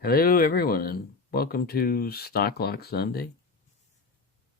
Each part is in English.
Hello everyone and welcome to Stocklock Sunday.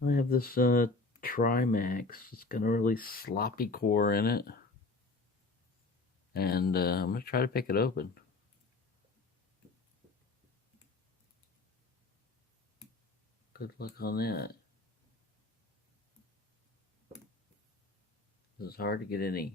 I have this Trimax. It's got a really sloppy core in it. And I'm going to try to pick it open. Good luck on that. It's hard to get any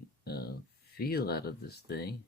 feel out of this thing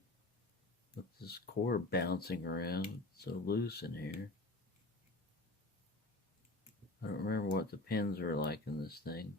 with this core bouncing around. It's so loose in here. I don't remember what the pins are like in this thing.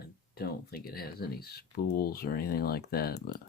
I don't think it has any spools or anything like that, but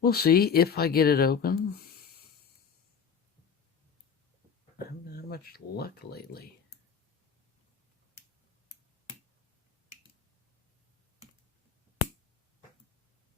we'll see if I get it open. I haven't had much luck lately.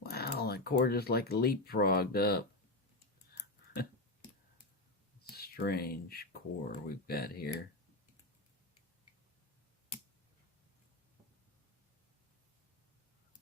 Wow, that core just like leapfrogged up. Strange core we've got here.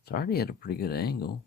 It's already at a pretty good angle,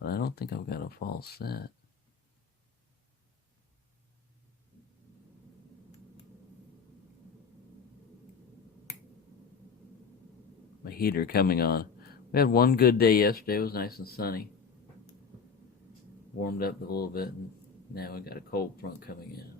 but I don't think I've got a false set. My heater coming on. We had one good day yesterday. It was nice and sunny. Warmed up a little bit, and now we got a cold front coming in.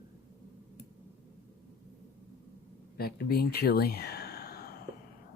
Back to being chilly.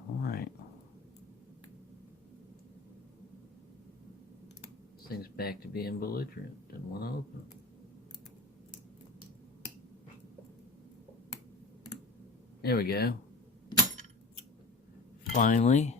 All right. This thing's back to being belligerent. Doesn't want to open. There we go. Finally.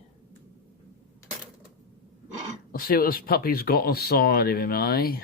Let's see what this puppy's got inside of him, eh?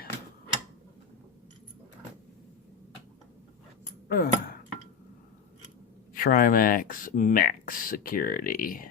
Trimax Max Security.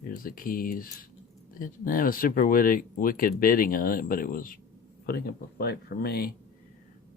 Here's the keys. It didn't have a super wicked bidding on it, but it was putting up a fight for me.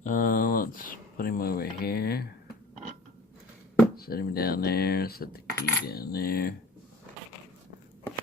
Let's put him over here. Set him down there. Set the key down there.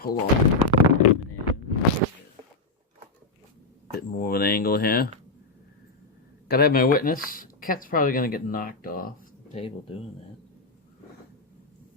Pull off. Bit more of an angle here. Gotta have my witness. Cat's probably gonna get knocked off the table doing that.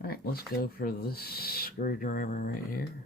Alright, let's go for this screwdriver right here.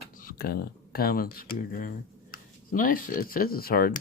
It's kind of common screwdriver. It's nice. It says it's hard.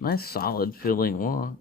Nice solid filling lock.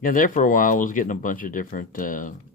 Yeah, there for a while I was getting a bunch of different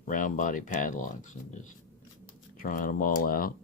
round body padlocks and just trying them all out.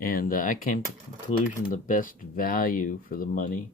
And I came to the conclusion the best value for the money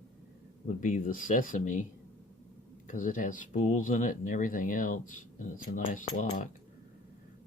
would be the Sesame, because it has spools in it and everything else, and it's a nice lock.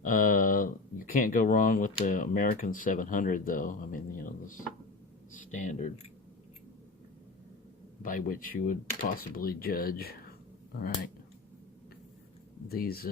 You can't go wrong with the American 700 though. I mean, you know, the standard by which you would possibly judge. Alright. These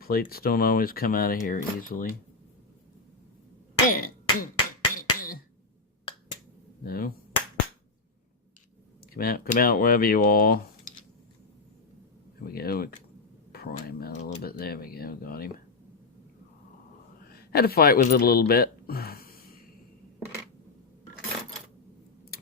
plates don't always come out of here easily. No. Come out wherever you are. There we go. We prime out a little bit. There we go. Got him. Had to fight with it a little bit.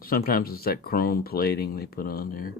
Sometimes it's that chrome plating they put on there.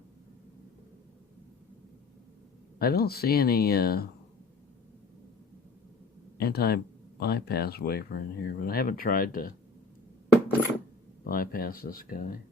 I don't see any anti-bypass wafer in here, but I haven't tried to bypass this guy.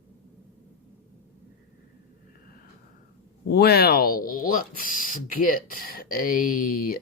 Well, let's get a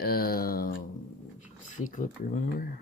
C-clip remover.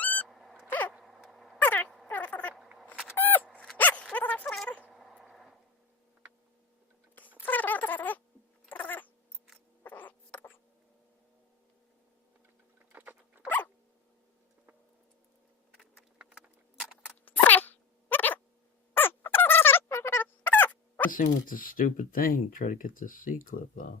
Messing with the stupid thing, try to get the C-clip off.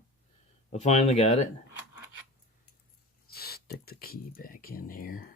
I finally got it. Stick the key back in here.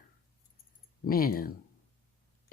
Man,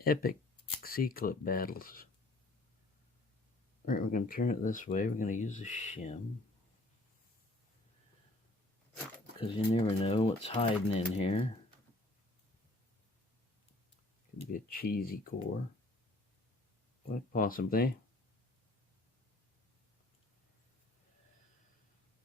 epic C-clip battles. Alright, we're going to turn it this way. We're going to use a shim. Because you never know what's hiding in here. Could be a cheesy core. Quite possibly.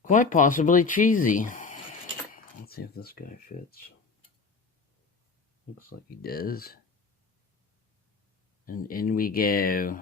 Quite possibly cheesy. Let's see if this guy fits. Looks like he does. And in we go.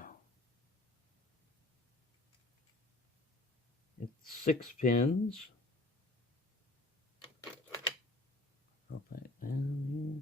It's 6 pins. Drop that down here.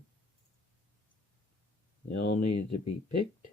They all need to be picked.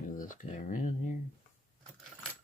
Move this guy around here.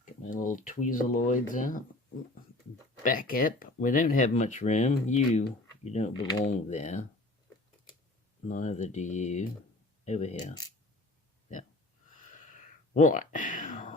Get my little tweezaloids out. Back up. We don't have much room. You don't belong there. Neither do you. Over here. Yeah. Right.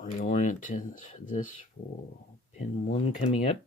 Reorient this for pin 1 coming up.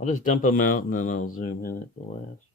I'll just dump them out and then I'll zoom in at the last.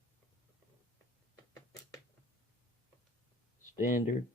Standard.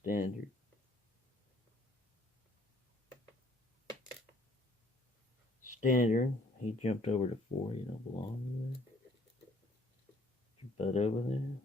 Standard. Standard. He jumped over to 4. You don't belong there. Your butt over there.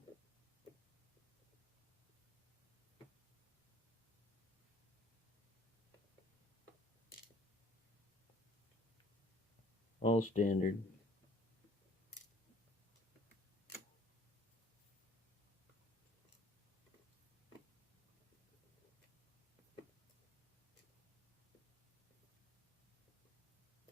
All standard.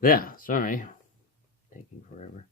Yeah, sorry. Taking forever.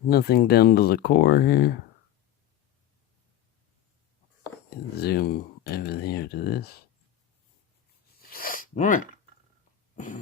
Nothing down to the core here. Zoom over here to this. Alright.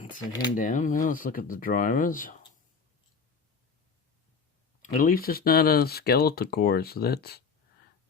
Set him down. Now let's look at the drivers. At least it's not a skeletal core, so that's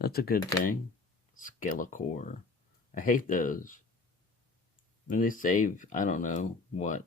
a good thing. Skelecore. I hate those. I mean, they save, I don't know, what,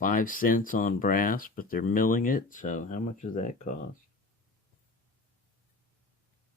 5 cents on brass, but they're milling it, so how much does that cost?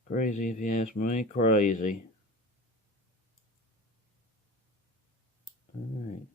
Crazy if you ask me. Crazy. Alright.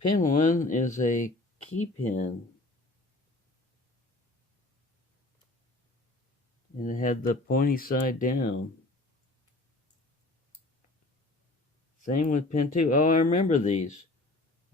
Pin 1 is a key pin. And it had the pointy side down. Same with pin 2. Oh, I remember these.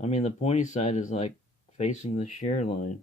I mean, the pointy side is like facing the shear line.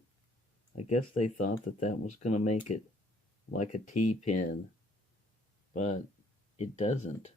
I guess they thought that that was going to make it like a T-pin. But it doesn't.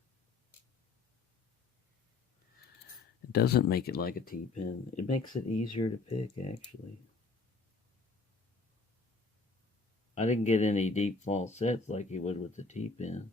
It doesn't make it like a T-pin. It makes it easier to pick, actually. I didn't get any deep false sets like you would with the T-pin.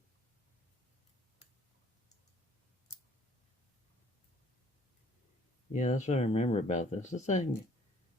Yeah, that's what I remember about this. This thing,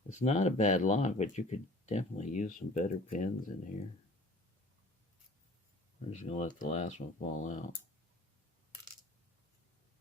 it's not a bad lock, but you could definitely use some better pins in here. I'm just going to let the last one fall out.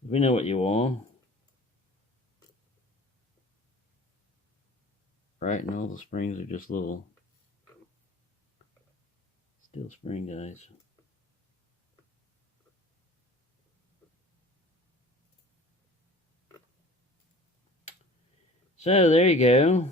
We know what you want. Right, and all the springs are just little steel spring guys. So there you go.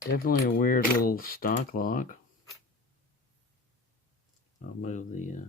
Definitely a weird little stock lock. I'll move the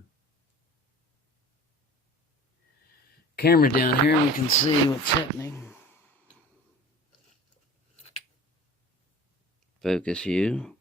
camera down here and we can see what's happening. Focus you.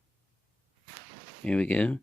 Here we go.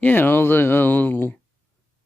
Yeah, all the little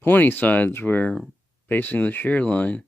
pointy sides were facing the shear line.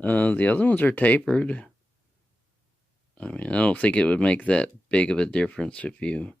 The other ones are tapered. I mean, I don't think it would make that big of a difference if you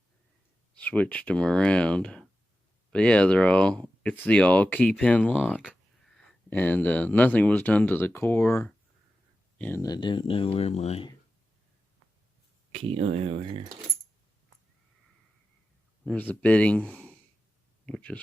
switched them around. But yeah, it's the all key pin lock. And nothing was done to the core. And I don't know where my key over here. There's the bitting, which is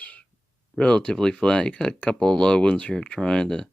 relatively flat. You got a couple of low ones here trying to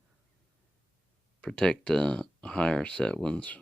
protect higher set ones.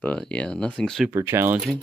But yeah, nothing super challenging.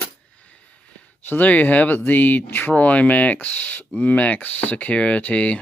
So there you have it, the Troy Max Security.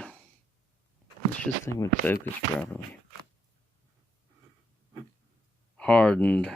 This just thing would focus properly. Hardened.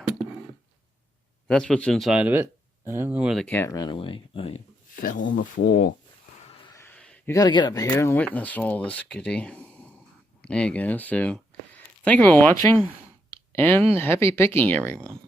That's what's inside of it. I don't know where the cat ran away. Oh, he fell on the floor. You gotta get up here and witness all this, kitty. There you go. So, thank you for watching, and happy picking, everyone.